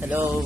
Hello.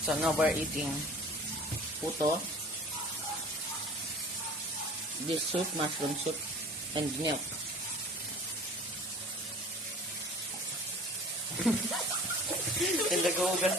So now we're eating puto, this soup, mushroom soup, and milk. And nag-uugat.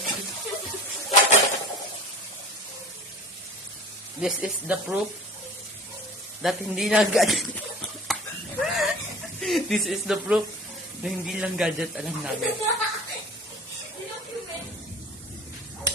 This is the proof that hindi lang gadget. This is the proof na hindi lang gadget alam namin.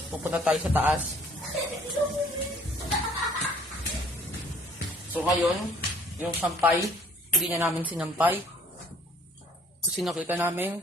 Pupunta tayo sa taas. So ngayon, yung sampay, hindi na namin sinampay. Kasi nakita namin,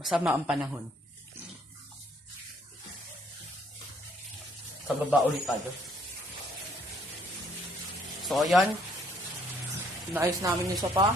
masama ang panahon. Sa baba ulit tayo. So ayan, inaayos namin yung sopa.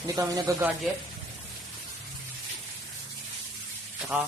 Hindi kami nag-gadget. Saka,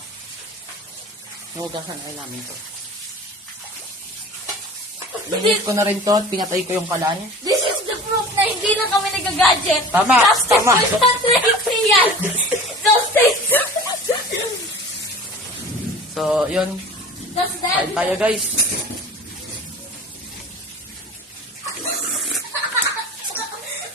nugasan ay namin to. Minit ko na rin to at pinatay ko yung kalan. This is the proof na hindi lang kami nag-gadget. Tama, tama. Yan. Just take. So, yun. That's that. Kain tayo, guys.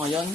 Ngayon,